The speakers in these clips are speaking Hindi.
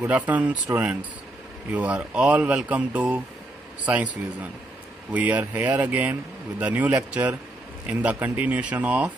Good afternoon, students. You are all welcome to Science Vision. We are here again with a new lecture in the continuation of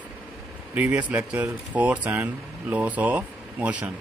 previous lecture, Force and Laws of Motion.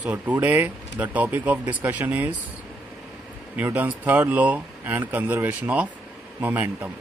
So today the topic of discussion is Newton's third law and conservation of momentum.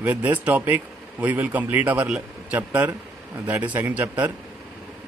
With this topic we will complete our chapter, that is second chapter,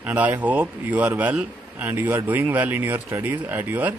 and I hope you are well and you are doing well in your studies at your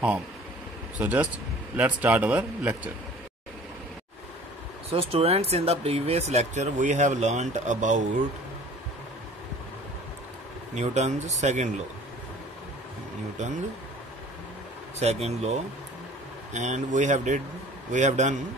home. So just let's start our lecture. So students, in the previous lecture we have learnt about Newton's second law. And we have done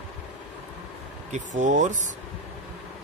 कि force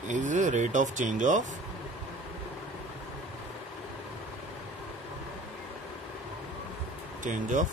is rate of change of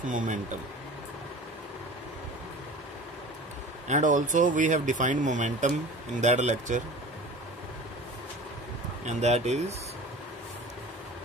momentum, and also we have defined momentum in that lecture, and that is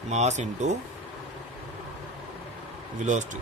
mass into velocity.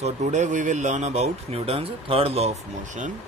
So today we will learn about Newton's third law of motion.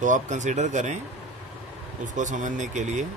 तो आप कंसीडर करें उसको समझने के लिए,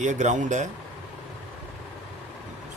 ये ग्राउंड है.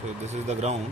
So this is the ground,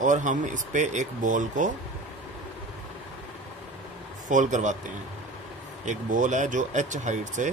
और हम इस पे एक बॉल को फॉल करवाते हैं. एक बॉल है जो h हाइट से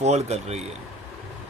फॉल कर रही है.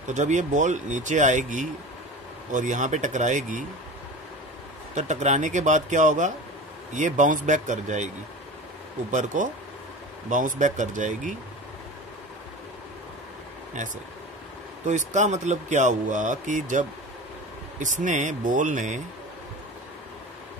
तो जब ये बॉल नीचे आएगी और यहाँ पे टकराएगी, तो टकराने के बाद क्या होगा, ये बाउंस बैक कर जाएगी, ऊपर को बाउंस बैक कर जाएगी ऐसे. तो इसका मतलब क्या हुआ कि जब बॉल ने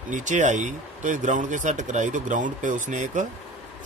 नीचे आई तो इस ग्राउंड के साथ टकराई, तो ग्राउंड पे उसने एक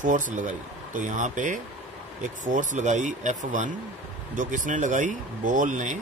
फोर्स लगाई. तो यहाँ पे एक फोर्स लगाई F1, जो किसने लगाई, बॉल ने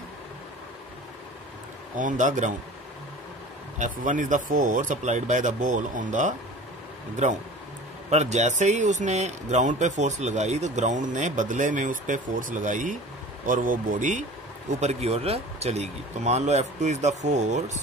on the ground. F1 is the force applied by the ball on the ground. पर जैसे ही उसने ग्राउंड पे फोर्स लगाई तो ग्राउंड ने बदले में उस पे फोर्स लगाई और वो बॉडी ऊपर की ओर चलेगी. तो मान लो F2 इज द फोर्स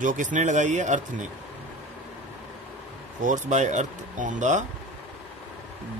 जो किसने लगाई है, अर्थ ने. Force by earth on the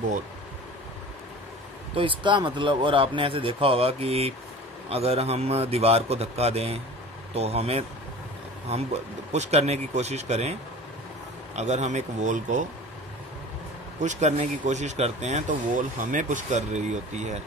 ball. तो इसका मतलब, और आपने ऐसे देखा होगा कि अगर हम दीवार को धक्का दें तो हम पुश करने की कोशिश करें, अगर हम एक वॉल को पुश करने की कोशिश करते हैं तो वॉल हमें पुश कर रही होती है.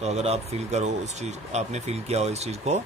तो अगर आप फील करो उस चीज, आपने फील किया हो इस चीज को,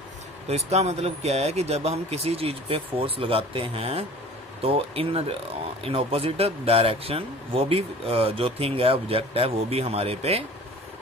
तो इसका मतलब क्या है कि जब हम किसी चीज पे फोर्स लगाते हैं तो इन ऑपोजिट डायरेक्शन वो भी जो थिंग है, ऑब्जेक्ट है, वो भी हमारे पे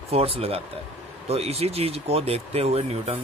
फोर्स लगाता है. तो इसी चीज को देखते हुए न्यूटन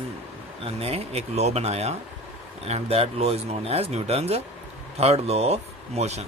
ने एक लॉ बनाया, and that law is known as Newton's third law of motion.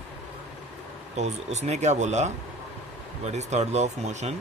तो उसने क्या बोला, what is third law of motion?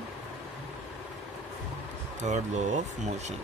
Third law of motion.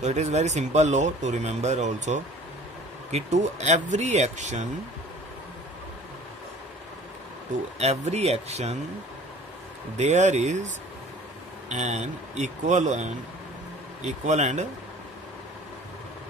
तो it is very simple law to remember also, कि to every action there is an equal and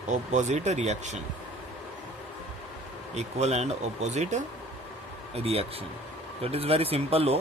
opposite reaction. तो it is very simple law.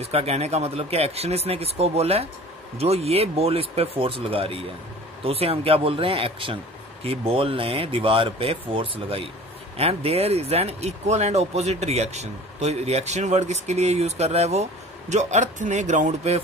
इसका कहने का मतलब क्या, एक्शन इसने किसको बोला है, जो ये बॉल इस पे फोर्स लगा रही है, तो उसे हम क्या बोल रहे हैं, एक्शन. कि बॉल ने दीवार पे फोर्स लगाई, and there is an equal and opposite reaction. तो रिएक्शन वर्ड किसके लिए यूज कर रहा है, वो जो अर्थ ने ग्राउंड पे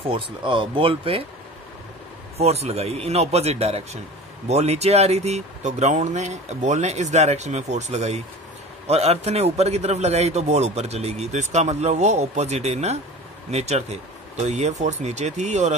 बॉल पे फोर्स लगाई इन ऑपोजिट डायरेक्शन. बॉल नीचे आ रही थी तो बॉल ने इस डायरेक्शन में फोर्स लगाई, और अर्थ ने ऊपर की तरफ लगाई तो बॉल ऊपर चलेगी. तो इसका मतलब वो ऑपोजिट इन नेचर थे. तो ये फोर्स नीचे थी और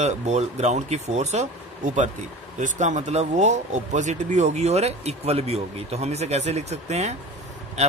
ग्राउंड की फोर्स ऊपर थी. तो इसका मतलब वो ऑपोजिट भी होगी और इक्वल भी होगी. तो हम इसे कैसे लिख सकते हैं,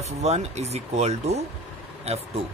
F1 is equal to F2.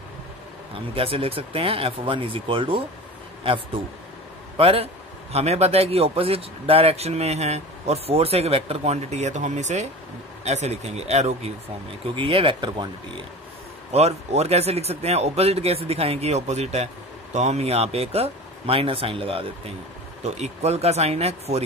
हम कैसे लिख सकते हैं, F1 is equal to F2. पर हमें पता है कि ऑपोजिट डायरेक्शन में है और फोर्स एक वेक्टर क्वांटिटी है, तो हम इसे ऐसे लिखेंगे एरो की फॉर्म में, क्योंकि ये वेक्टर क्वांटिटी है. और कैसे लिख सकते हैं, ऑपोजिट कैसे दिखाएंगे ऑपोजिट है, तो हम यहाँ पे एक माइनस साइन लगा देते हैं। तो इक्वल का साइन है फॉर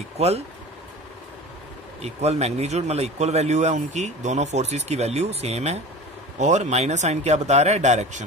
इक्वल मैग्नीट्यूड, मतलब इक्वल वैल्यू है उनकी, दोनों फोर्सेस की वैल्यू सेम है। और माइनस साइन क्या बता रहा है, डायरेक्शन,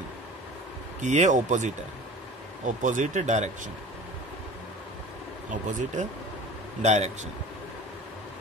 कि ये ऑपोजिट है, ऑपोजिट डायरेक्शन।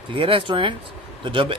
क्लियर है स्टूडेंट्स। तो जब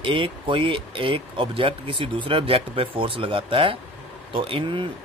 कोई एक ऑब्जेक्ट किसी दूसरे ऑब्जेक्ट पे फोर्स लगाता है तो इन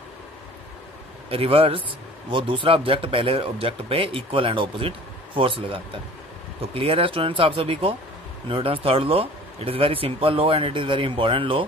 रिवर्स वो दूसरा ऑब्जेक्ट पहले ऑब्जेक्ट पे इक्वल एंड ऑपोजिट फोर्स लगाता है। तो क्लियर है स्टूडेंट्स आप सभी को। Newton's third law, it is very simple law and it is very important law.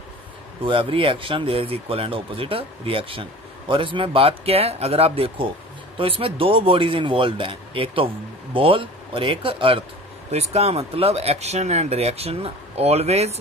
To every action there is equal and opposite reaction. और इसमें बात क्या है, अगर आप देखो तो इसमें दो बॉडीज इन्वॉल्व हैं, एक तो बॉल और एक अर्थ। तो इसका मतलब action and reaction always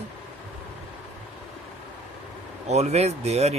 there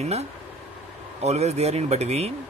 in between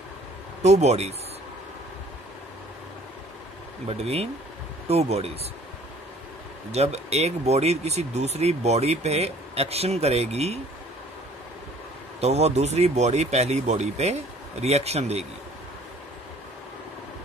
two bodies. जब एक बॉडी किसी दूसरी बॉडी पे एक्शन करेगी तो वो दूसरी बॉडी पहली बॉडी पे रिएक्शन देगी।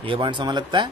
ये पॉइंट समझ लगता है।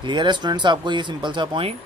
क्लियर है स्टूडेंट्स आपको ये सिंपल सा पॉइंट,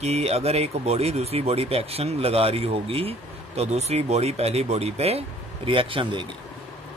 कि अगर एक बॉडी दूसरी बॉडी पे एक्शन लगा रही होगी तो दूसरी बॉडी पहली बॉडी पे रिएक्शन देगी।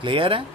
क्लियर है।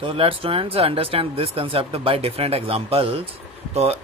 तो let's students understand this concept by different examples. तो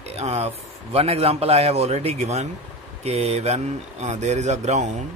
one example I have already given, कि when there is a ground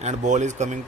and ball is coming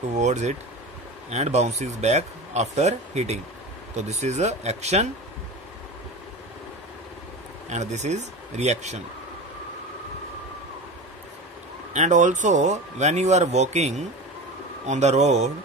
towards it and bounces back after hitting. So this is a action and this is reaction. And also when you are walking on the road,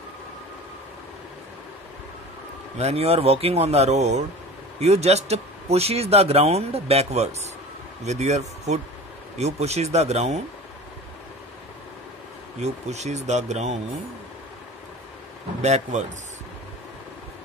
you just pushes the ground backwards with your foot. You pushes the ground backwards.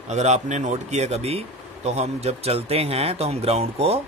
अगर आपने नोट किया कभी, तो हम जब चलते हैं तो हम ग्राउंड को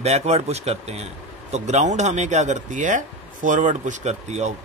बैकवर्ड पुश करते हैं, तो ग्राउंड हमें क्या करती है, फॉरवर्ड पुश करती है।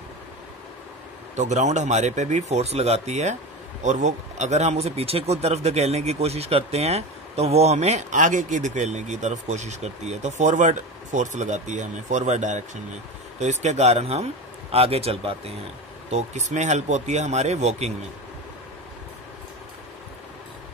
तो ग्राउंड हमारे पे भी फोर्स लगाती है, और वो अगर हम उसे पीछे की तरफ धकेलने की कोशिश करते हैं तो वो हमें आगे की धकेलने की तरफ कोशिश करती है। तो फॉरवर्ड फोर्स लगाती है हमें, फॉरवर्ड डायरेक्शन में। तो इसके कारण हम आगे चल पाते हैं। तो किसमें हेल्प होती है, हमारे वॉकिंग में।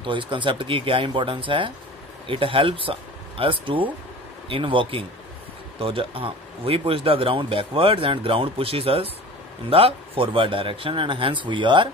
तो इस कंसेप्ट की क्या इंपॉर्टेंस है, it helps us to in walking. तो we push the ground backwards and ground pushes us in the forward direction and hence we are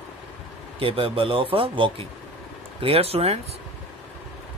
capable of walking. Clear students.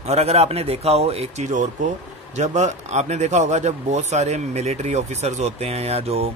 और अगर आपने देखा हो एक चीज और को, जब आपने देखा होगा जब बहुत सारे मिलिट्री ऑफिसर्स होते हैं या जो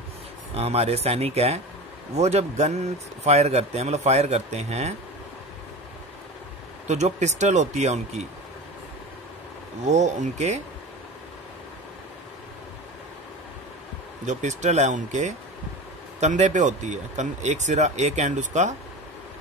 हमारे सैनिक हैं, वो जब गन फायर करते हैं, मतलब फायर करते हैं, तो जो पिस्टल होती है उनकी, वो उनके जो पिस्टल है उनके कंधे पे होती है। एक सिरा, एक एंड उसका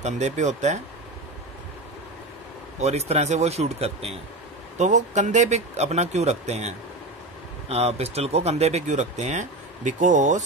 कंधे पे होता है और इस तरह से वो शूट करते हैं। तो वो कंधे पे अपना क्यों रखते हैं, पिस्टल को कंधे पे क्यों रखते हैं, बिकॉज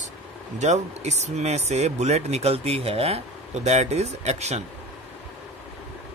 जब इसमें से बुलेट निकलती है तो दैट इज एक्शन।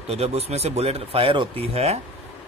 तो जब उसमें से बुलेट फायर होती है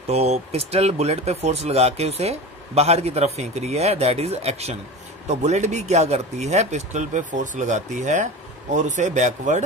तो पिस्टल बुलेट पे फोर्स लगा के उसे बाहर की तरफ फेंक रही है, दैट इज एक्शन। तो बुलेट भी क्या करती है, पिस्टल पे फोर्स लगाती है और उसे बैकवर्ड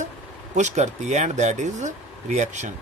पुश करती है एंड दैट इज रिएक्शन।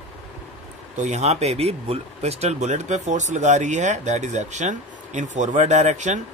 तो यहाँ पे भी पिस्टल बुलेट पे फोर्स लगा रही है, that is action in forward direction.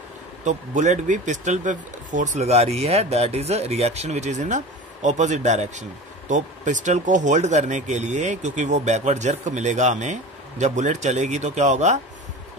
तो बुलेट भी पिस्टल पे फोर्स लगा रही है, that is reaction which is in opposite direction. तो पिस्टल को होल्ड करने के लिए, क्योंकि वो बैकवर्ड जर्क मिलेगा हमें, जब बुलेट चलेगी तो क्या होगा,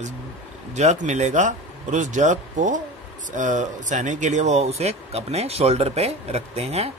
जर्क मिलेगा, और उस जर्क को सहने के लिए वो उसे अपने शोल्डर पे रखते हैं,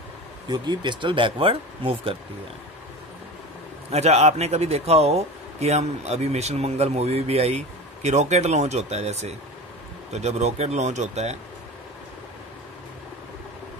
क्योंकि पिस्टल बैकवर्ड मूव करती है। अच्छा, आपने कभी देखा हो कि हम अभी मिशन मंगल मूवी भी आई कि रॉकेट लॉन्च होता है जैसे, तो जब रॉकेट लॉन्च होता है,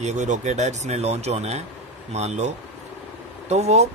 ये कोई रॉकेट है जिसने लॉन्च होना है मान लो, तो वो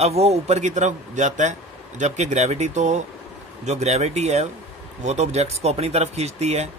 अब वो ऊपर की तरफ जाता है, जबकि ग्रेविटी, तो जो ग्रेविटी है वो तो ऑब्जेक्ट्स को अपनी तरफ खींचती है।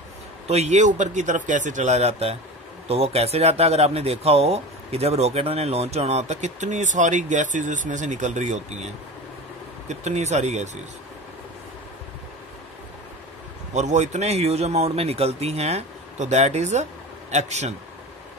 तो ये ऊपर की तरफ कैसे चला जाता है, तो वो कैसे जाता है, अगर आपने देखा हो कि जब रॉकेट ने लॉन्च होना होता है कितनी सारी गैसेस इसमें से निकल रही होती हैं, कितनी सारी गैसेस, और वो इतने ह्यूज अमाउंट में निकलती हैं, तो दैट इज एक्शन।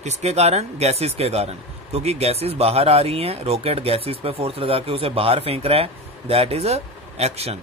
किसके कारण? गैसेस के कारण, क्योंकि गैसेस बाहर आ रही हैं, रॉकेट गैसेस पे फोर्स लगा के उसे बाहर फेंक रहा है, दैट इज एक्शन।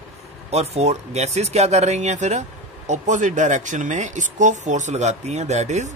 और गैसेस क्या कर रही हैं फिर? ऑपोजिट डायरेक्शन में इसको फोर्स लगाती हैं, दैट इज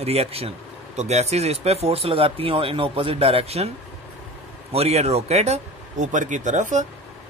रिएक्शन। तो गैसेस इस पे फोर्स लगाती हैं इन ऑपोजिट डायरेक्शन, और ये रॉकेट ऊपर की तरफ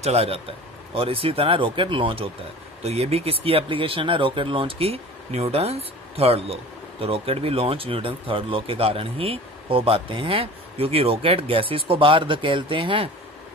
चला जाता है, और इसी तरह रॉकेट लॉन्च होता है। तो ये भी किसकी एप्लीकेशन है रॉकेट लॉन्च की? Newton's third law. तो रॉकेट भी लॉन्च न्यूटन थर्ड लॉ के कारण ही हो पाते हैं, क्योंकि रॉकेट गैसेस को बाहर धकेलते हैं,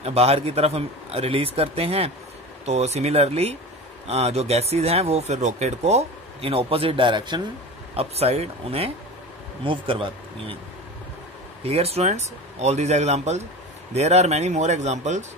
बाहर की तरफ रिलीज करते हैं। तो सिमिलरली जो गैसेस हैं वो फिर रॉकेट को इन ऑपोजिट डायरेक्शन अपसाइड उन्हें मूव करवाती हैं। Clear students? All these examples, there are many more examples.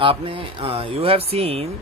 आपने you have seen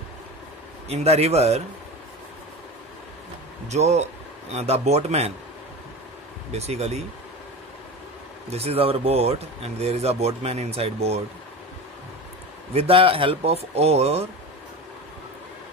in the river जो the boatman, basically this is our boat and there is a boatman inside boat, with the help of oar,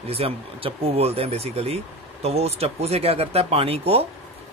जिसे हम चप्पू बोलते हैं बेसिकली, तो वो उस चप्पू से क्या करता है? पानी को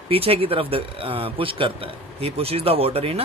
पीछे की तरफ पुश करता है। He pushes the water in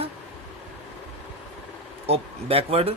backward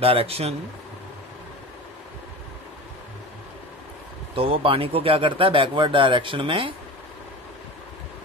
direction. तो वो पानी को क्या करता है? बैकवर्ड डायरेक्शन में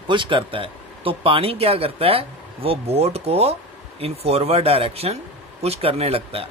पुश करता है। तो पानी क्या करता है? वो बोट को इन फॉरवर्ड डायरेक्शन पुश करने लगता है।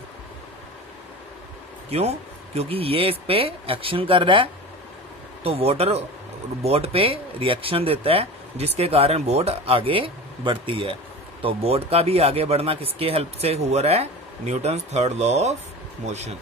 क्यों? क्योंकि ये इस पे एक्शन कर रहा है, तो वाटर बोट पे रिएक्शन देता है, जिसके कारण बोट आगे बढ़ती है। तो बोट का भी आगे बढ़ना किसके हेल्प से हुआ है? Newton's third law of motion.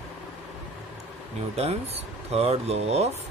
Newton's third law of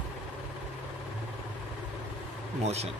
motion.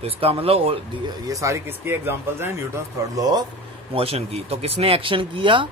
तो इसका मतलब ये सारी किसकी एग्जांपल्स हैं? Newton's third law of motion की। तो किसने एक्शन किया?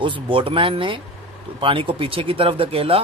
उस बोटमैन ने तो पानी को पीछे की तरफ धकेला,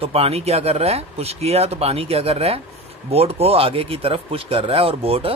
तो पानी क्या कर रहा है? पुश किया, तो पानी क्या कर रहा है? बोट को आगे की तरफ पुश कर रहा है, और बोट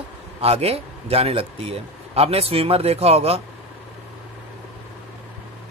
आगे जाने लगती है। आपने स्विमर देखा होगा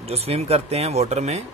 जो स्विम करते हैं वाटर में।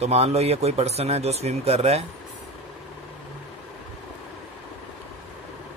तो मान लो ये कोई पर्सन है जो स्विम कर रहा है,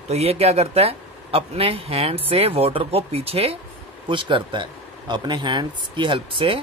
तो ये क्या करता है? अपने हैंड से वाटर को पीछे पुश करता है, अपने हैंड्स की हेल्प से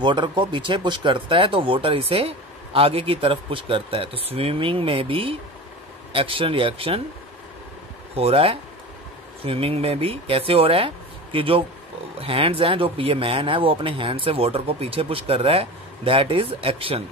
वाटर को पीछे पुश करता है, तो वाटर इसे आगे की तरफ पुश करता है। तो स्विमिंग में भी एक्शन रिएक्शन हो रहा है। स्विमिंग में भी कैसे हो रहा है कि जो हैंड्स हैं, जो ये मैन है, वो अपने हैंड से वाटर को पीछे पुश कर रहा है, दैट इज एक्शन,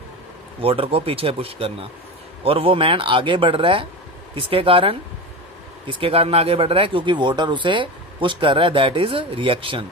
वाटर को पीछे पुश करना। और वो मैन आगे बढ़ रहा है, किसके कारण? किसके कारण आगे बढ़ रहा है? क्योंकि वाटर उसे पुश कर रहा है, दैट इज रिएक्शन।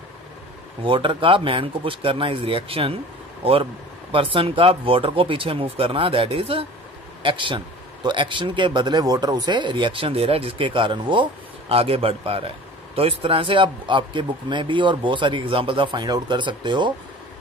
वाटर का मैन को पुश करना इज रिएक्शन, और पर्सन का वाटर को पीछे मूव करना दैट इज एक्शन। तो एक्शन के बदले वाटर उसे रिएक्शन दे रहा है, जिसके कारण वो आगे बढ़ पा रहा है। तो इस तरह से आप आपके बुक में भी और बहुत सारी एग्जांपल्स आप फाइंड आउट कर सकते हो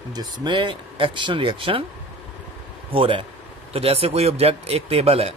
जिसमें एक्शन रिएक्शन हो रहा है। तो जैसे कोई ऑब्जेक्ट, एक टेबल है,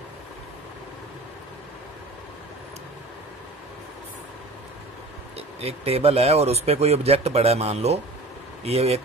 एक टेबल है और उस पे कोई ऑब्जेक्ट पड़ा है, मान लो ये एक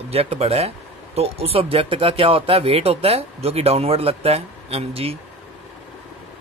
ऑब्जेक्ट पड़ा है, तो उस ऑब्जेक्ट का क्या होता है? वेट होता है, जो कि डाउनवर्ड लगता है, mg।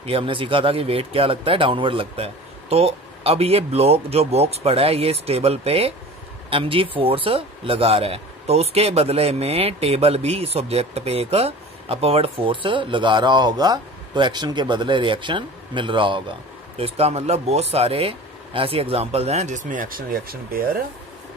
ये हमने सीखा था कि वेट क्या लगता है? डाउनवर्ड लगता है। तो अब ये ब्लॉक, जो बॉक्स पड़ा है, ये इस टेबल पे mg फोर्स लगा रहा है, तो उसके बदले में टेबल भी इस ऑब्जेक्ट पे एक अपवर्ड फोर्स लगा रहा होगा, तो एक्शन के बदले रिएक्शन मिल रहा होगा। तो इसका मतलब बहुत सारे ऐसी एग्जांपल्स हैं जिसमें एक्शन रिएक्शन पेयर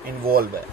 इन्वॉल्व है।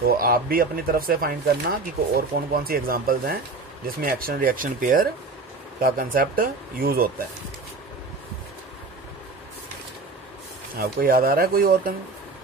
तो आप भी अपनी तरफ से फाइंड करना कि और कौन कौन सी एग्जांपल्स हैं जिसमें एक्शन रिएक्शन पेयर का कंसेप्ट यूज होता है। आपको याद आ रहा है कोई और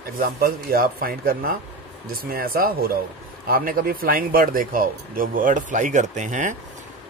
एग्जांपल, या आप फाइंड करना जिसमें ऐसा हो रहा हो। आपने कभी फ्लाइंग बर्ड देखा हो, जो बर्ड फ्लाई करते हैं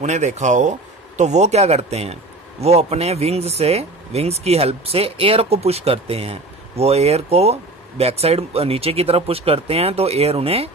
उन्हें देखा हो, तो वो क्या करते हैं? वो अपने विंग्स की हेल्प से एयर को पुश करते हैं। वो एयर को बैक साइड नीचे की तरफ पुश करते हैं, तो एयर उन्हें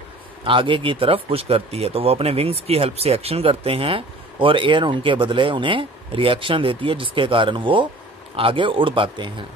आगे की तरफ पुश करती है। तो वो अपने विंग्स की हेल्प से एक्शन करते हैं, और एयर उनके बदले उन्हें रिएक्शन देती है, जिसके कारण वो आगे उड़ पाते हैं।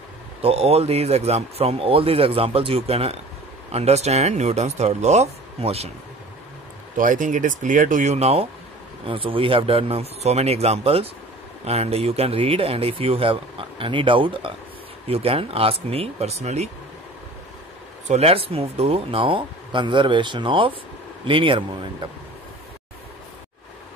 तो from all these examples you can understand Newton's third law of motion. तो I think it is clear to you now. So we have done so many examples and you can read, and if you have any doubt you can ask me personally. So let's move to now conservation of linear momentum.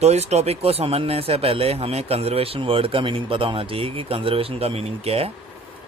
तो इस टॉपिक को समझने से पहले हमें कंजर्वेशन वर्ड का मीनिंग पता होना चाहिए कि कंजर्वेशन का मीनिंग क्या है.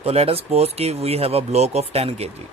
तो लेट अस सपोज कि we have a block of 10 kg.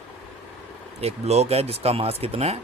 एक ब्लॉक है जिसका मास कितना है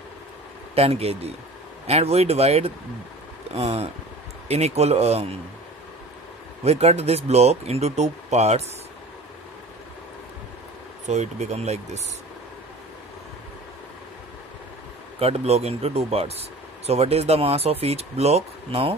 10 kg, and we divide in equal we cut this block into 2 parts, so it become like this. Cut block into 2 parts. So what is the mass of each block now?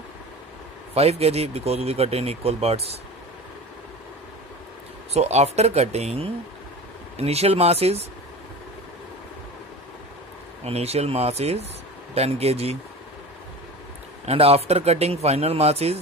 5 kg, because we cut in equal parts. So after cutting, initial mass is 10 kg, and after cutting final mass is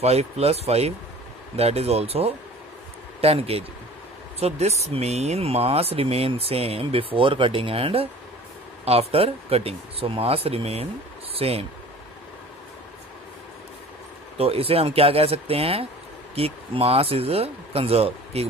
5 plus 5, that is also 10 kg. So this mean mass remain same before cutting and after cutting. So mass remain same. तो इसे हम क्या कह सकते हैं कि mass is conserve, कि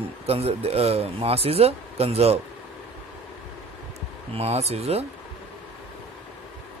mass is conserve. Mass is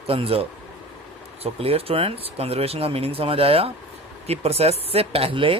conserve. So clear students, conservation का मीनिंग समझ आया कि प्रोसेस से पहले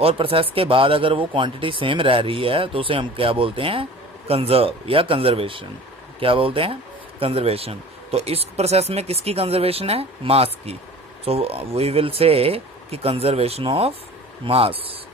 और प्रोसेस के बाद अगर वो क्वांटिटी सेम रह रही है तो उसे हम क्या बोलते हैं, कंजर्व या कंजर्वेशन. क्या बोलते हैं, कंजर्वेशन. तो इस प्रोसेस में किसकी कंजर्वेशन है, मास की. सो वी विल से कि कंजर्वेशन ऑफ मास.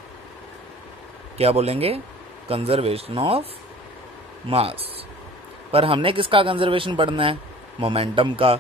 क्या बोलेंगे, कंजर्वेशन ऑफ मास. पर हमने किसका कंजर्वेशन पढ़ना है, मोमेंटम का.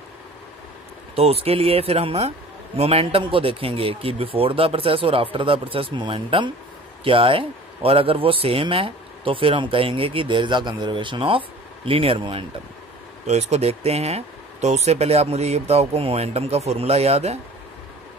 तो उसके लिए फिर हम मोमेंटम को देखेंगे कि बिफोर द प्रोसेस और आफ्टर द प्रोसेस मोमेंटम क्या है, और अगर वो सेम है तो फिर हम कहेंगे कि there is a conservation of linear momentum. तो इसको देखते हैं. तो उससे पहले आप मुझे ये बताओ को मोमेंटम का फॉर्मूला याद है.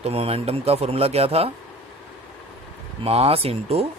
तो मोमेंटम का फॉर्मूला क्या था, mass into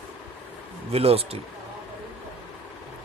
velocity.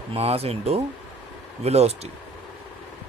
Mass into velocity.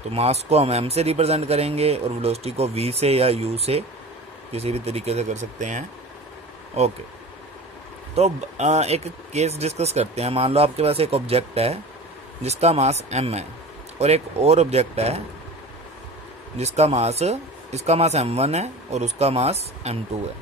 तो मास को हम m से रिप्रेजेंट करेंगे और वेलोसिटी को v से या u से, किसी भी तरीके से कर सकते हैं. ओके. तो एक केस डिस्कस करते हैं. मान लो आपके पास एक ऑब्जेक्ट है जिसका मास m है, और एक और ऑब्जेक्ट है जिसका मास, इसका मास m1 है और उसका मास m2 है.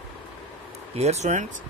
Clear students.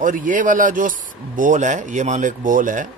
और ये वाला जो बॉल है, ये मान लो एक बॉल है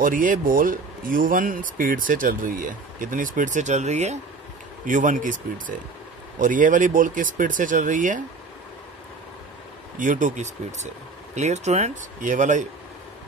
और ये बॉल u1 स्पीड से चल रही है. कितनी स्पीड से चल रही है, u1 की स्पीड से. और ये वाली बॉल किस स्पीड से चल रही है, u2 की स्पीड से. Clear students. ये वाला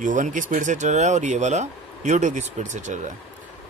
u1 की स्पीड से चल रहा है और ये वाला u2 की स्पीड से चल रहा है.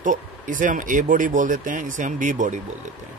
तो इसे हम a बॉडी बोल देते हैं, इसे हम b बॉडी बोल देते हैं.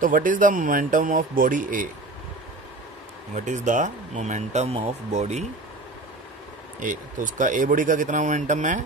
तो what is the momentum of body a? What is the momentum of body a? तो उसका a बॉडी का कितना मोमेंटम है,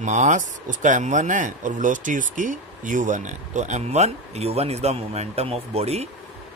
मास उसका m1 है और वेलोसिटी उसकी u1 है. तो m1 u1 is the momentum of body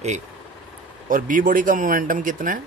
a. और b बॉडी का मोमेंटम कितना है,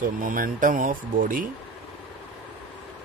सो मोमेंटम ऑफ बॉडी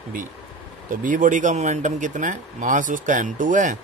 b. तो b बॉडी का मोमेंटम कितना है, मास उसका m2 है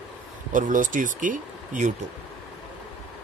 और वेलोसिटी उसकी u2.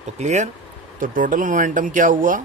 तो क्लियर. तो टोटल मोमेंटम क्या हुआ,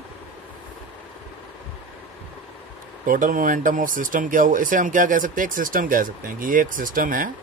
टोटल मोमेंटम ऑफ सिस्टम क्या हुआ. इसे हम क्या कह सकते हैं, एक सिस्टम कह सकते हैं कि ये एक सिस्टम है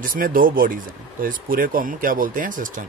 जिसमें 2 बॉडीज हैं. तो इस पूरे को हम क्या बोलते हैं, सिस्टम.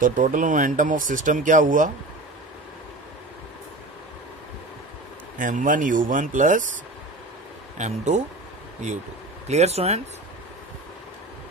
तो टोटल मोमेंटम ऑफ सिस्टम क्या हुआ, m1 u1 plus m2 u2. Clear students.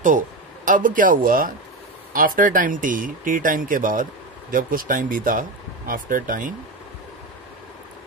तो अब क्या हुआ, आफ्टर टाइम t टाइम के बाद, जब कुछ टाइम बीता, आफ्टर टाइम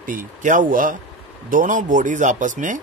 t क्या हुआ, दोनों बॉडीज आपस में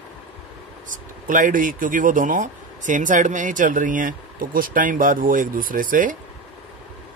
कोलाइड हुई, क्योंकि वो दोनों सेम साइड में ही चल रही हैं. तो कुछ टाइम बाद वो एक दूसरे से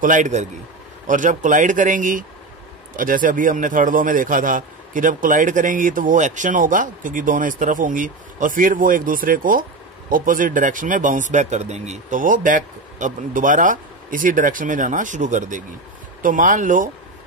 कोलाइड करेगी. और जब कोलाइड करेंगी, जैसे अभी हमने थर्ड लॉ में देखा था कि जब कोलाइड करेंगी तो वो एक्शन होगा क्योंकि दोनों इस तरफ होंगी, और फिर वो एक दूसरे को ऑपोजिट डायरेक्शन में बाउंस बैक कर देंगी. तो वो बैक अब दोबारा इसी डायरेक्शन में जाना शुरू कर देगी. तो मान लो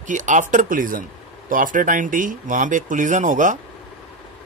कि आफ्टर कोलिजन, तो आफ्टर टाइम टी वहां पे एक कोलिजन होगा।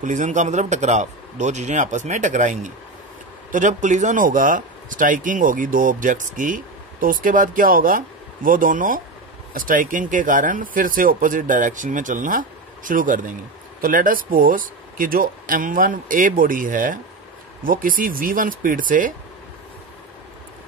कोलिजन का मतलब टकराव, दो चीजें आपस में टकराएंगी। तो जब कोलिजन होगा, स्ट्राइकिंग होगी दो ऑब्जेक्ट्स की, तो उसके बाद क्या होगा, वो दोनों स्ट्राइकिंग के कारण फिर से ऑपोजिट डायरेक्शन में चलना शुरू कर देंगे। तो लेट अस सपोज कि जो M1 A बॉडी है वो किसी V1 स्पीड से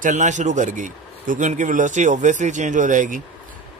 चलना शुरू कर गई, क्योंकि उनकी वेलोसिटी ऑब्वियसली चेंज हो जाएगी।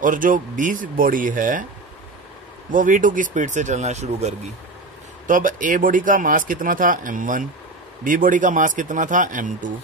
और जो B बॉडी है वो V2 की स्पीड से चलना शुरू कर गई। तो अब A बॉडी का मास कितना था, M1, B बॉडी का मास कितना था, M2।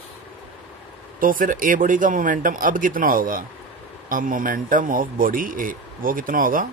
तो फिर A बॉडी का मोमेंटम अब कितना होगा, अब मोमेंटम ऑफ बॉडी A वो कितना होगा,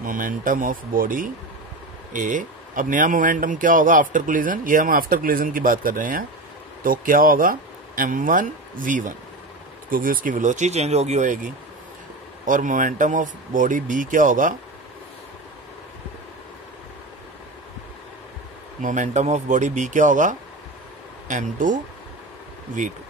मोमेंटम ऑफ बॉडी A। अब नया मोमेंटम क्या होगा आफ्टर कोलिजन, ये हम आफ्टर कोलिजन की बात कर रहे हैं। तो क्या होगा, M1 V1, क्योंकि उसकी वेलोसिटी चेंज होगी होएगी। और मोमेंटम ऑफ बॉडी B क्या होगा, मोमेंटम ऑफ बॉडी B क्या होगा, M2 V2।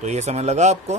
तो ये समझ लगा आपको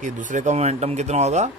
कि दूसरे का मोमेंटम कितना होगा,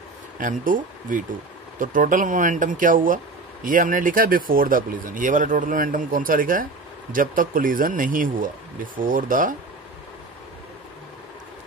M2 V2। तो टोटल मोमेंटम क्या हुआ, ये हमने लिखा है बिफोर द कोलिजन। ये वाला टोटल मोमेंटम कौन सा लिखा है, जब तक कोलिजन नहीं हुआ, बिफोर द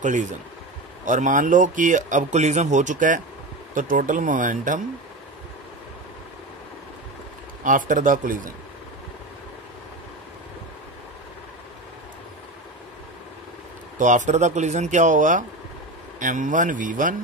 कोलिजन। और मान लो कि अब कोलिजन हो चुका है, तो total momentum after the collision. तो आफ्टर द कोलिजन क्या होगा, M1 V1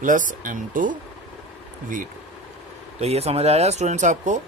plus M2 V2। तो ये समझ आया स्टूडेंट्स आपको,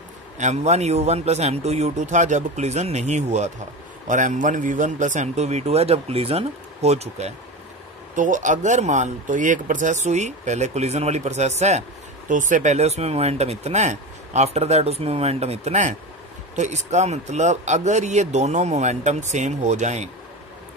M1 U1 plus M2 U2 था जब कोलिजन नहीं हुआ था, और M1 V1 plus M2 V2 है जब कोलिजन हो चुका है। तो अगर मान, तो ये एक प्रोसेस हुई, पहले कोलिजन वाली प्रोसेस है, तो उससे पहले उसमें मोमेंटम इतना है, आफ्टर दैट उसमें मोमेंटम इतना है। तो इसका मतलब अगर ये दोनों मोमेंटम सेम हो जाएं,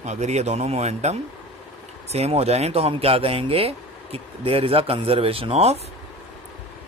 अगर ये दोनों मोमेंटम सेम हो जाएं, तो हम क्या कहेंगे कि there is a conservation of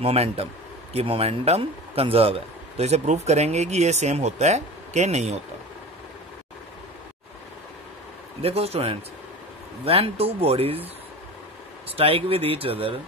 momentum, कि मोमेंटम कंजर्व है। तो इसे प्रूव करेंगे कि ये सेम होता है कि नहीं होता। देखो students, when two bodies strike with each other,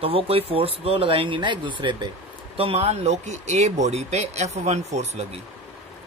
तो वो कोई फोर्स तो लगाएंगी ना एक दूसरे पे। तो मान लो कि A बॉडी पे F1 फोर्स लगी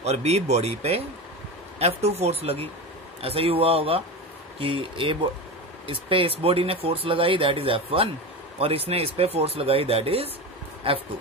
और B बॉडी पे F2 फोर्स लगी। ऐसा ही हुआ होगा कि इस बॉडी ने फोर्स लगाई, दैट इज F1, और इसने इस पे फोर्स लगाई, दैट इज F2।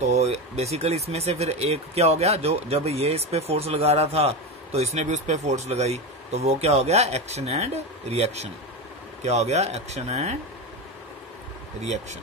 तो बेसिकली इसमें से फिर एक क्या हो गया, जो जब ये इस पे फोर्स लगा रहा था तो इसने भी उस पे फोर्स लगाई, तो वो क्या हो गया, एक्शन एंड रिएक्शन। क्या हो गया, एक्शन एंड रिएक्शन।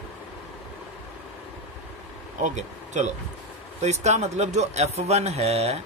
ओके चलो, तो इसका मतलब जो F1 है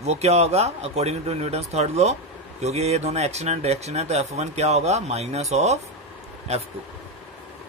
वो क्या होगा, according to Newton's third law, क्योंकि ये दोनों एक्शन एंड रिएक्शन है, तो F1 क्या होगा, माइनस ऑफ F2।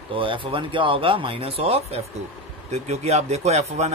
तो F1 क्या होगा, माइनस ऑफ F2। तो क्योंकि आप देखो F1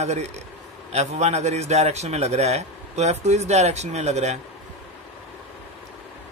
अगर इस डायरेक्शन में लग रहा है, तो F2 इस डायरेक्शन में लग रहा है।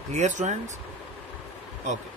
Clear students? ओके,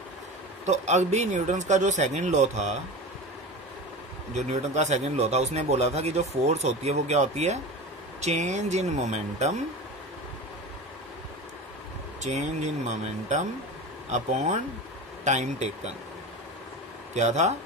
तो अभी न्यूटन का जो सेकंड लॉ था, जो न्यूटन का सेकंड लॉ था, उसने बोला था कि जो फोर्स होती है वो क्या होती है, change in momentum upon time taken. क्या था,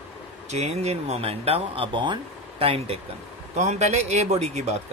change in momentum upon time taken. तो हम पहले A बॉडी की बात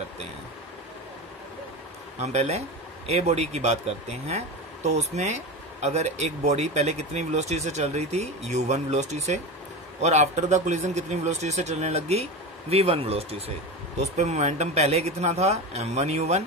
करते हैं। तो उसमें अगर एक बॉडी पहले कितनी वेलोसिटी से चल रही थी, U1 वेलोसिटी से, और आफ्टर द कोलिजन कितनी वेलोसिटी से चलने लगी, V1 वेलोसिटी से। तो उस पे मोमेंटम पहले कितना था, M1 U1,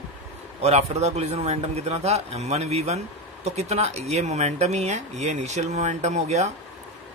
और आफ्टर द कोलिजन मोमेंटम कितना था, M1 V1। तो कितना, ये मोमेंटम ही है, ये इनिशियल मोमेंटम हो गया,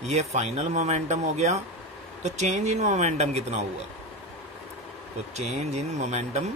ये फाइनल मोमेंटम हो गया। तो चेंज इन मोमेंटम कितना हुआ, तो चेंज इन मोमेंटम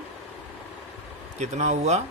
कितना हुआ,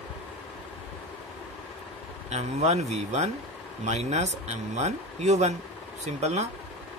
M1 V1 minus M1 U1। Simple ना,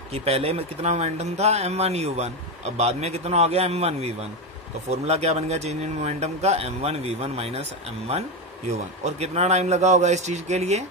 कि पहले में कितना मोमेंटम था, M1 U1, अब बाद में कितना हो गया, M1 V1। तो फॉर्मूला क्या बन गया चेंज इन मोमेंटम का, M1 V1 minus M1 U1। और कितना टाइम लगा होगा इस चीज के लिए,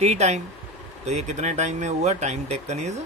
T टाइम। तो ये कितने टाइम में हुआ, time taken is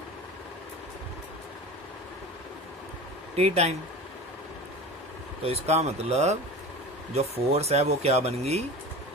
T time. तो इसका मतलब जो फोर्स है वो क्या बन गई,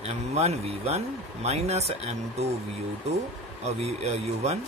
M1 V1 minus M2 U2 और U1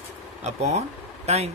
अपॉन टाइम।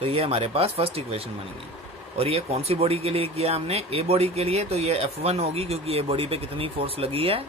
तो ये हमारे पास फर्स्ट इक्वेशन बन गई। और ये कौन सी बॉडी के लिए किया हमने, ए बॉडी के लिए, तो ये F1 होगी क्योंकि ए बॉडी पे कितनी फोर्स लगी है,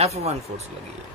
F1 फोर्स लगी है।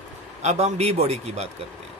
अब हम बी बॉडी की बात करते हैं,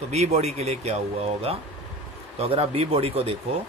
तो बी बॉडी के लिए क्या हुआ होगा। तो अगर आप बी बॉडी को देखो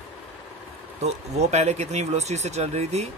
तो वो पहले कितनी वेलोसिटी से चल रही थी,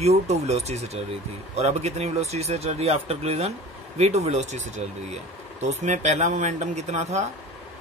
u2 वेलोसिटी से चल रही थी, और अब कितनी वेलोसिटी से चल रही है आफ्टर कोलिजन, v2 वेलोसिटी से चल रही है। तो उसमें पहला मोमेंटम कितना था,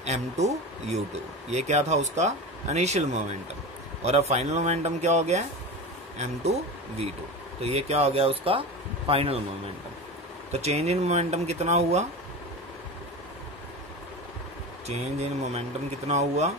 m2u2, ये क्या था उसका इनिशियल मोमेंटम। और अब फाइनल मोमेंटम क्या हो गया, m2v2, तो ये क्या हो गया उसका फाइनल मोमेंटम। तो चेंज इन मोमेंटम कितना हुआ, चेंज इन मोमेंटम कितना हुआ,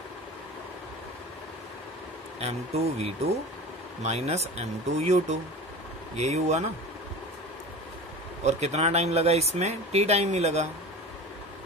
m2v2 माइनस m2u2, यही हुआ ना। और कितना टाइम लगा इसमें, t टाइम ही लगा,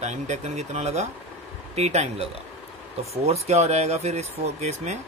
टाइम टेकन कितना लगा, t टाइम लगा। तो फोर्स क्या हो जाएगा फिर इस केस में,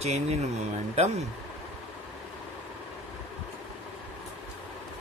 change in momentum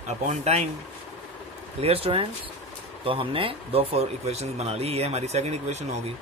upon time. Clear students. तो हमने दो इक्वेशंस बना ली, ये हमारी सेकंड इक्वेशन होगी।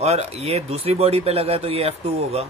और ये दूसरी बॉडी पे लगा है तो ये F2 होगा,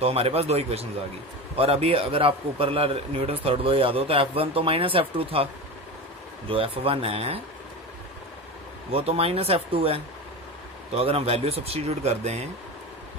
तो हमारे पास दो इक्वेशंस आ गई। और अभी अगर आपको ऊपर न्यूटन थर्ड लॉ याद हो तो F1 तो माइनस F2 था, जो F1 है वो तो माइनस F2 है। तो अगर हम वैल्यू सब्स्टिट्यूट कर दें,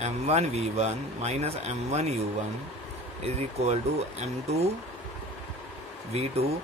m1v1 minus m1u1 is equal to m2v2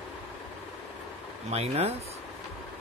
minus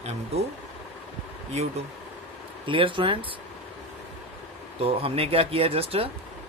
m2u2। Clear students. तो हमने क्या किया, जस्ट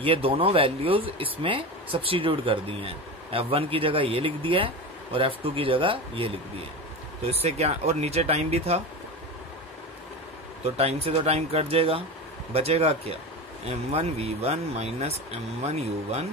ये दोनों वैल्यूज इसमें सब्स्टिट्यूट कर दी हैं, F1 की जगह ये लिख दिया है और F2 की जगह ये लिख दिया है। तो इससे क्या, और नीचे टाइम भी था, तो टाइम से तो टाइम कट जाएगा, बचेगा क्या, m1v1 minus m1u1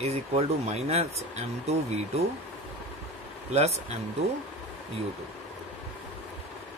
is equal to minus m2v2 plus m2u2।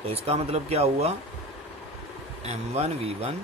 तो इसका मतलब क्या हुआ, m1v1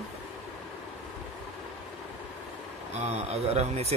अगर हम इसे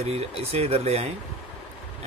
इधर ले आए,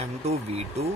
m2v2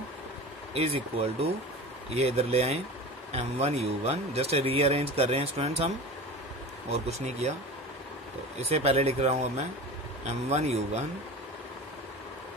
इज इक्वल टू, ये इधर ले आए m1u1, जस्ट रीअरेंज कर रहे हैं स्टूडेंट्स हम, और कुछ नहीं किया। तो इसे पहले लिख रहा हूं मैं, m1u1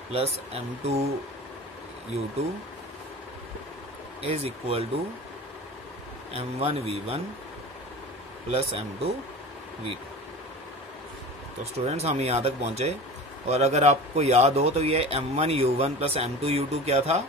plus m2u2 is equal to m1v1 plus m2v2। तो स्टूडेंट्स हम यहाँ तक पहुंचे। और अगर आपको याद हो तो ये m1u1 प्लस m2u2 क्या था,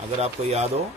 अगर आपको याद हो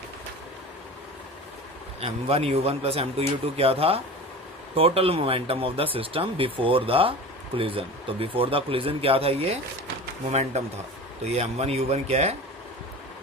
m1u1 प्लस m2u2 क्या था, total momentum of the system before the collision. तो बिफोर द कोलिजन क्या था, ये मोमेंटम था। तो ये m1u1 क्या है,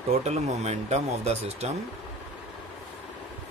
total momentum of the system,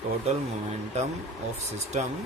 total momentum of system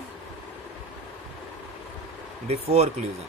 before collision.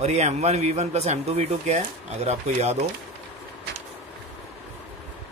और ये m1v1 प्लस m2v2 क्या है, अगर आपको याद हो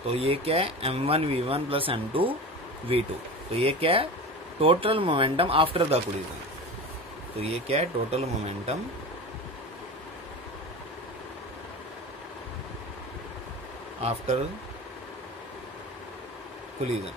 तो ये क्या है, m1v1 प्लस m2v2। तो ये क्या है, total momentum after the collision. तो ये क्या है, टोटल मोमेंटम आफ्टर कोलिजन।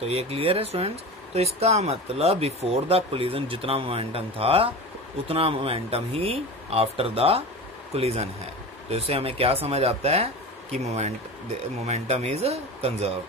तो ये क्लियर है स्टूडेंट्स। तो इसका मतलब बिफोर द कोलिजन जितना मोमेंटम था उतना momentum he after the collision है। तो इससे हमें क्या समझ आता है कि मोमेंटम इज कंजर्व।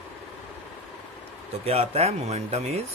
तो क्या आता है, momentum is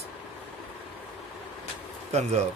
conserve.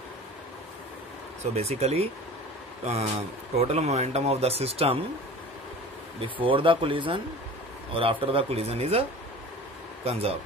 So basically total momentum of the system before the collision और after the collision is conserve.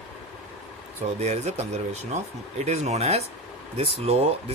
So there is a conservation of, it is known as, this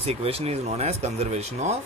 equation is known as conservation of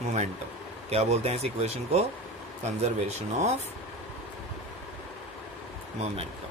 momentum। क्या बोलते हैं इस इक्वेशन को, conservation of momentum।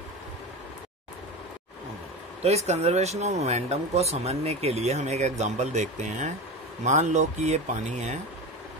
तो इस conservation of momentum को समझने के लिए हम एक एग्जांपल देखते हैं। मान लो कि ये पानी है,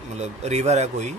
मतलब रिवर है कोई,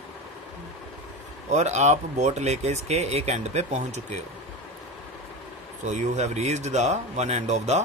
और आप बोट लेके इसके एक एंड पे पहुंच चुके हो। So you have reached the one end of the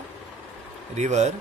river,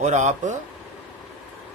और आप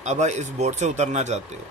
अब इस बोट से उतरना चाहते हो।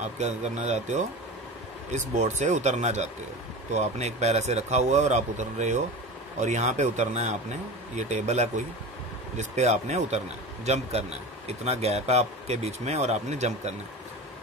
आप क्या करना चाहते हो, इस बोट से उतरना चाहते हो। तो आपने एक पैर ऐसे रखा हुआ है और आप उतर रहे हो, और यहाँ पे उतरना है आपने, ये टेबल है कोई, जिसपे आपने उतरना है, जंप करना है। इतना गैप है आपके बीच में और आपने जंप करना है।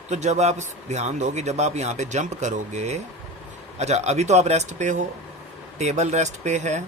तो जब आप ध्यान दो कि जब आप यहाँ पे जंप करोगे, अच्छा अभी तो आप रेस्ट पे हो, टेबल रेस्ट पे है,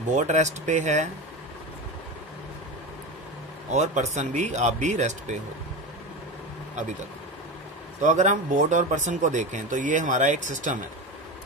बोट रेस्ट पे है और पर्सन भी, आप भी रेस्ट पे हो अभी तक। तो अगर हम बोट और पर्सन को देखें तो ये हमारा एक सिस्टम है।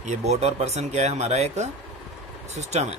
ये बोट और पर्सन क्या है, हमारा एक सिस्टम है।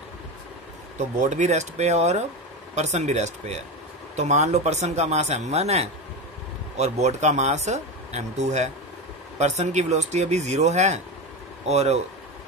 तो बोट भी रेस्ट पे है और पर्सन भी रेस्ट पे है। तो मान लो पर्सन का मास m1 है और बोट का मास m2 है। पर्सन की वेलोसिटी अभी 0 है और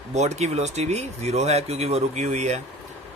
बोट की वेलोसिटी भी 0 है क्योंकि वो रुकी हुई है।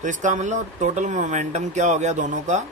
तो इसका मतलब टोटल मोमेंटम क्या हो गया दोनों का?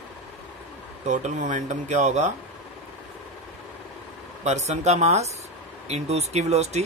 टोटल मोमेंटम क्या होगा? पर्सन का मास इंटू उसकी वेलोसिटी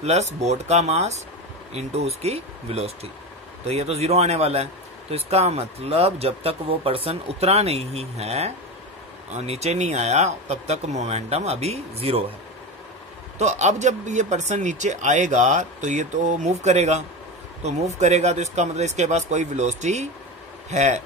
प्लस बोट का मास इंटू उसकी वेलोसिटी। तो ये तो 0 आने वाला है। तो इसका मतलब जब तक वो पर्सन उतरा नहीं है, नीचे नहीं आया, तब तक मोमेंटम अभी 0 है। तो अब जब ये पर्सन नीचे आएगा तो ये तो मूव करेगा। तो मूव करेगा तो इसका मतलब इसके पास कोई वेलोसिटी है।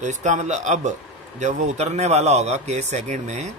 तो इसका मतलब अब जब वो उतरने वाला होगा केस सेकंड में,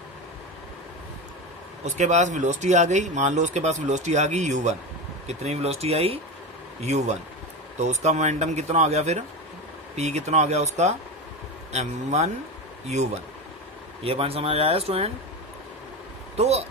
उसके पास वेलोसिटी आ गई। मान लो उसके पास वेलोसिटी आ गई u1। कितनी वेलोसिटी आई? u1। तो उसका मोमेंटम कितना हो गया फिर? p कितना हो गया उसका? m1 u1। ये पॉइंट समझ आया स्टूडेंट? तो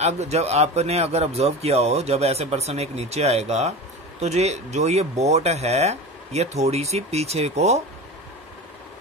अब जब आपने अगर ऑब्जर्व किया हो, जब ऐसे पर्सन एक नीचे आएगा तो जो ये बोट है ये थोड़ी सी पीछे को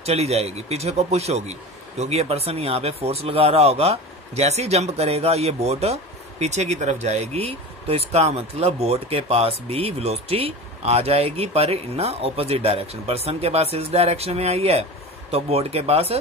चली जाएगी, पीछे को पुश होगी, क्योंकि ये पर्सन यहाँ पे फोर्स लगा रहा होगा। जैसे ही जंप करेगा ये बोट पीछे की तरफ जाएगी। तो इसका मतलब बोट के पास भी वेलोसिटी आ जाएगी, पर इन ऑपोजिट डायरेक्शन। पर्सन के पास इस डायरेक्शन में आई है तो बोट के पास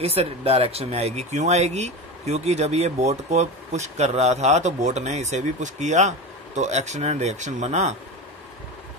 इस डायरेक्शन में आएगी। क्यों आएगी? क्योंकि जब ये बोट को पुश कर रहा था तो बोट ने इसे भी पुश किया, तो एक्शन एंड रिएक्शन बना।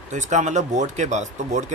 तो इसका मतलब बोट के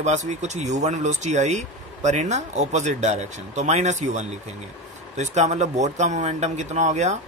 पास भी कुछ u1 वेलोसिटी आई, पर इन ऑपोजिट डायरेक्शन, तो माइनस u1 लिखेंगे। तो इसका मतलब बोट का मोमेंटम कितना हो गया?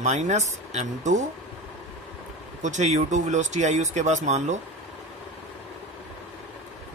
Minus m2। कुछ u2 वेलोसिटी आई उसके पास, मान लो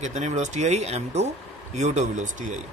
कितनी वेलोसिटी आई? m2 u2 वेलोसिटी आई।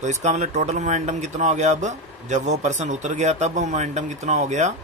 तो इसका मतलब टोटल मोमेंटम कितना हो गया? अब जब वो पर्सन उतर गया तब मोमेंटम कितना हो गया?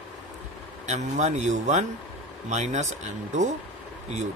m1 u1 minus m2 u2।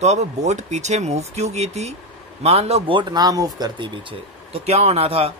तो अब बोट पीछे मूव क्यों की थी? मान लो बोट ना मूव करती पीछे तो क्या होना था?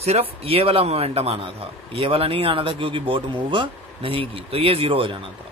सिर्फ ये वाला मोमेंटम आना था, ये वाला नहीं आना था, क्योंकि बोट मूव नहीं की तो ये 0 हो जाना था।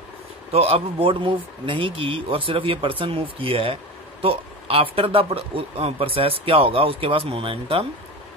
तो अब बोट मूव नहीं की और सिर्फ ये पर्सन मूव किया है, तो आफ्टर द प्रोसेस क्या होगा? उसके पास मोमेंटम,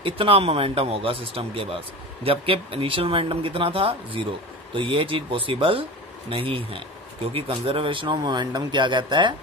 इतना मोमेंटम होगा सिस्टम के पास, जबकि इनिशियल मोमेंटम कितना था? 0। तो ये चीज पॉसिबल नहीं है, क्योंकि कंजर्वेशन ऑफ मोमेंटम क्या कहता है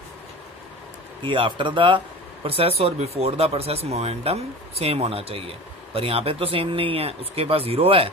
कि आफ्टर द प्रोसेस और before the process momentum same होना चाहिए। पर यहाँ पे तो सेम नहीं है, उसके पास 0 है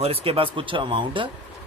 और इसके पास कुछ अमाउंट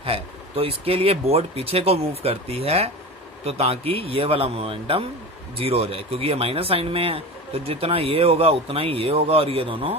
है। तो इसके लिए बोट पीछे को मूव करती है तो ताकि ये वाला मोमेंटम 0 हो जाए, क्योंकि ये माइनस साइन में है। तो जितना ये होगा उतना ही ये होगा और ये दोनों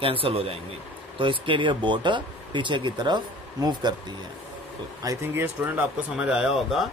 कैंसिल हो जाएंगे। तो इसके लिए बोट पीछे की तरफ मूव करती है। तो आई थिंक ये स्टूडेंट आपको समझ आया होगा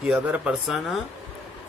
कि अगर पर्सन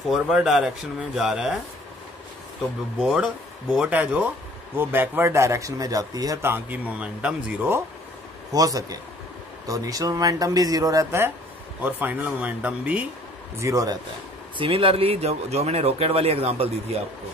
फॉरवर्ड डायरेक्शन में जा रहा है तो बोट है जो वो बैकवर्ड डायरेक्शन में जाती है ताकि मोमेंटम 0 हो सके। तो इनिशियल मोमेंटम भी 0 रहता है और फाइनल मोमेंटम भी 0 रहता है। सिमिलरली जो मैंने रॉकेट वाली एग्जांपल दी थी आपको,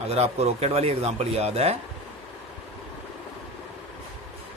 अगर आपको रॉकेट वाली एग्जांपल याद है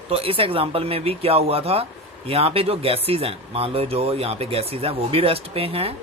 तो इस एग्जांपल में भी क्या हुआ था? यहाँ पे जो गैसेज हैं, मान लो जो यहाँ पे गैसेज हैं वो भी रेस्ट पे हैं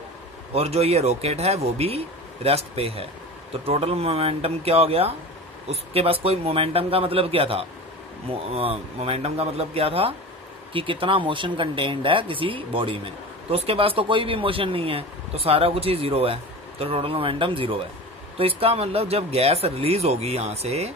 और जो ये रॉकेट है वो भी रेस्ट पे है। तो टोटल मोमेंटम क्या हो गया? उसके पास कोई मोमेंटम का मतलब क्या था? मोमेंटम का मतलब क्या था कि कितना मोशन कंटेन्ड है किसी बॉडी में। तो उसके पास तो कोई भी मोशन नहीं है, तो सारा कुछ ही 0 है, तो टोटल मोमेंटम 0 है। तो इसका मतलब जब गैस रिलीज होगी यहाँ से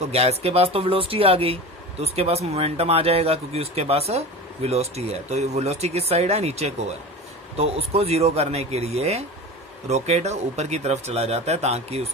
तो गैस के पास तो वेलोसिटी आ गई, तो उसके पास मोमेंटम आ जाएगा क्योंकि उसके पास वेलोसिटी है। तो वेलोसिटी किस साइड है? नीचे को है। तो उसको 0 करने के लिए रॉकेट ऊपर की तरफ चला जाता है ताकि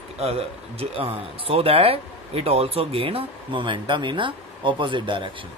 so that it also gain momentum in opposite direction.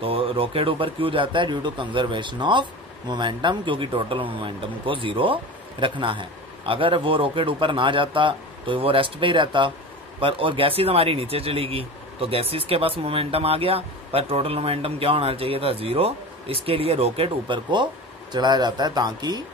तो रॉकेट ऊपर क्यों जाता है? Due to conservation of momentum, क्योंकि टोटल मोमेंटम को 0 रखना है। अगर वो रॉकेट ऊपर ना जाता तो वो रेस्ट पे ही रहता, पर और गैसेस हमारी नीचे चली गई, तो गैसेस के पास मोमेंटम आ गया, पर टोटल मोमेंटम क्या होना चाहिए था, 0। इसके लिए रॉकेट ऊपर को चढ़ाया जाता है ताकि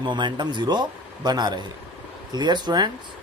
मोमेंटम 0 बना रहे। Clear students?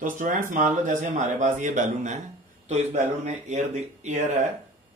तो स्टूडेंट्स मान लो जैसे हमारे पास ये बैलून है, तो इस बैलून में एयर है,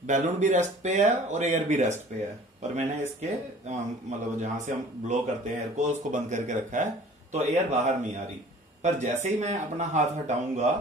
बैलून भी रेस्ट पे है और एयर भी रेस्ट पे है, और मैंने इसके मतलब जहां से हम ब्लो करते हैं एयर को उसको बंद करके रखा है, तो एयर बाहर नहीं आ रही। पर जैसे ही मैं अपना हाथ हटाऊंगा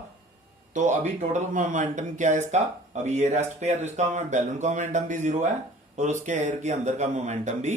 तो अभी टोटल मोमेंटम क्या है इसका, अभी ये रेस्ट पे है तो इसका बैलून का मोमेंटम भी 0 है और उसके एयर के अंदर का मोमेंटम भी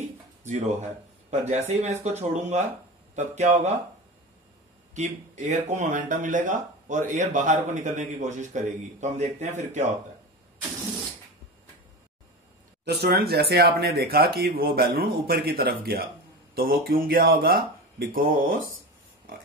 0 है। पर जैसे ही मैं इसको छोड़ूंगा तब क्या होगा कि एयर को मोमेंटम मिलेगा और एयर बाहर को निकलने की कोशिश करेगी। तो हम देखते हैं फिर क्या होता है। तो स्टूडेंट्स जैसे आपने देखा कि वो बैलून ऊपर की तरफ गया, तो वो क्यों गया होगा, बिकॉज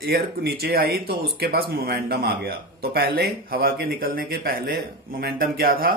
एयर नीचे आई तो उसके पास मोमेंटम आ गया। तो पहले हवा के निकलने के पहले मोमेंटम क्या था,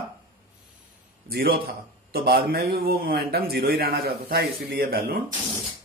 0 था, तो बाद में भी वो मोमेंटम 0 ही रहना चाहता था, इसीलिए बैलून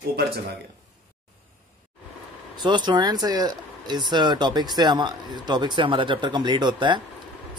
ऊपर चला गया। सो स्टूडेंट्स इस टॉपिक से हमारा चैप्टर कंप्लीट होता है।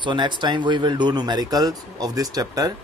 So next time we will do numericals of this chapter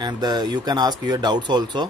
and you can ask your doubts also,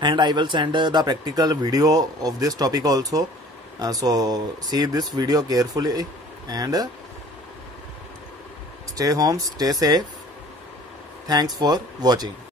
and I will send the practical video of this topic also, so see this video carefully and stay home, stay safe. Thanks for watching.